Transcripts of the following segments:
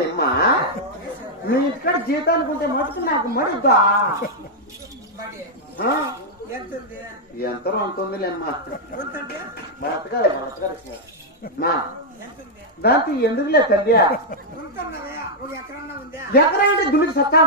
అమ్మా నీ ఇంటికాడ జీతానికి ఉంటే మటుకు నాకు మడుద్దా ఎంత ఉంటుందిలేమ్మా దాంతో ఎందుకులే తల్లి ఎకరా అంటే దుడికి సత్తా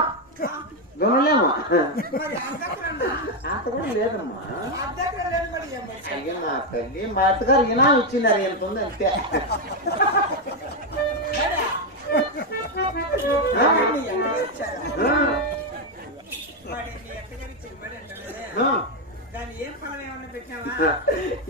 దునలేమా అంత కూడా లేదమ్మా అయ్యో నా తల్లి మా అత్తగారు ఇలా ఇచ్చినారు ఎంత ఉంది అంతే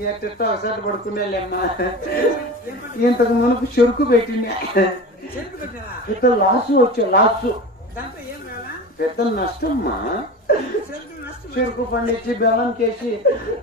ఎట్ట ఒకసారి పడుకునేలేమ్మా ఇంతకు మునుపు చెరుకు పెట్టింది పెద్ద లాసు వచ్చా లాసు పెద్ద నష్టమ్మా చెరుకు పండించి బెల్లం చేసి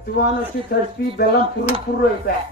తువాన్ వచ్చి తడిపి బెల్లం పుర్రు పుర్రు అయిపోయా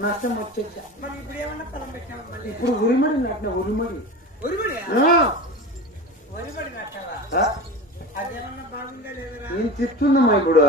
నష్టం వచ్చేసా ఇప్పుడు ఉరిమడి నట్టిన ఉరిమడి నేను తిప్పుతుందమ్మా ఇప్పుడు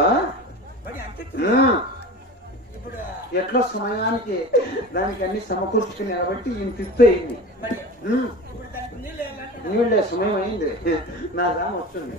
ఎట్లా సమయానికి దానికి అన్ని సమకూర్చుకుని కాబట్టి ఈయన తిప్పు అయింది నీళ్ళే సమయం అయింది నా దాని వస్తుంది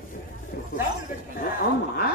అవునా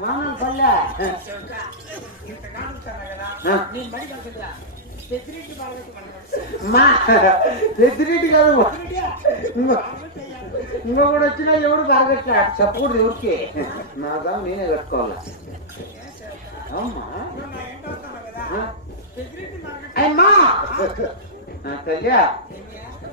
మామూలు పల్లె పెద్దిరెడ్డి కాదు ఇంకొకటి వచ్చినా ఎవడు కరగట్లా చెప్పకూడదు ఎవరికి నా దాని నేనే కట్టుకోవాలా అవునా అమ్మా తల్లియా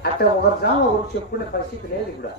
అట్ట ఒకరి జాము ఒకరికి చెప్పుకునే పరిస్థితి లేదు ఇప్పుడు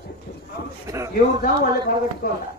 ఎవరు జాము వాళ్ళే పడగట్టుకోవాలా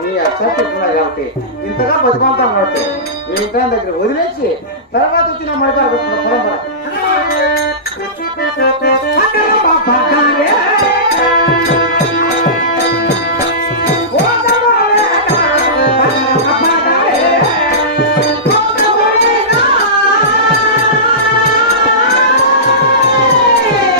నీ అచ్చా చెప్తున్నా కాబట్టి ఇంతగా బతుకుంటాం కాబట్టి నీ ఇంట్లో దగ్గర వదిలేసి తర్వాత వచ్చిన మడి పడగట్టుకున్నా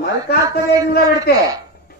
మరి కాస్త వేగంగా పెడితే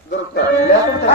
దొరుకుతాడు లేకపోతే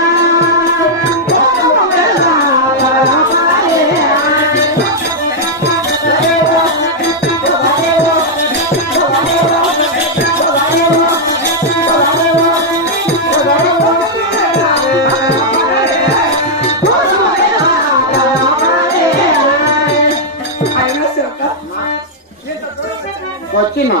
వచ్చినా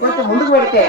కొంచెం ముందుకు పెడితే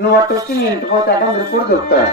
నువ్వు అట్టు వచ్చి నేను ఇంటికి పోతాడ మీరు కూడా దొరుకుతాడు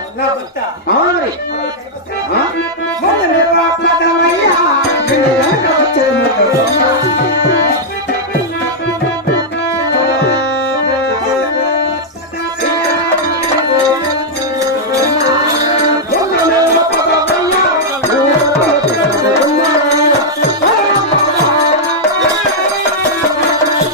అవును మరి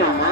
ఏమమ్మా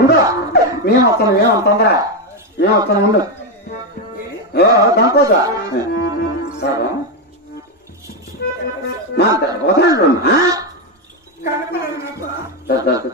ఉండు మేము వస్తాను ఏమో తొందర మేము వస్తాను ఉండు దానికోసా సరే వదలండు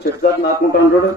చెట్టు కాదు నాకుంటాను చూడు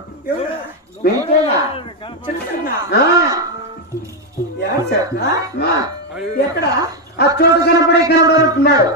ఎక్కడ ఆ చోటు కనపడుతున్నాడు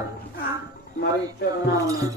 మరి చోటు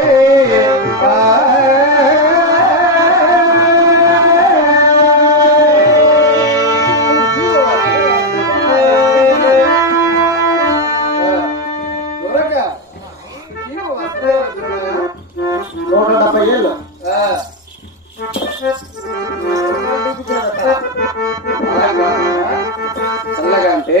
చల్లగా అంటే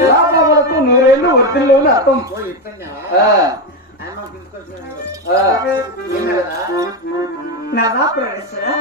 లాభాలకు 100 ఏళ్ళు వర్తిల్లోని అర్థం నా ప్రవేశరా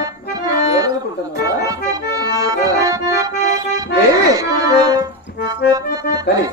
కానీ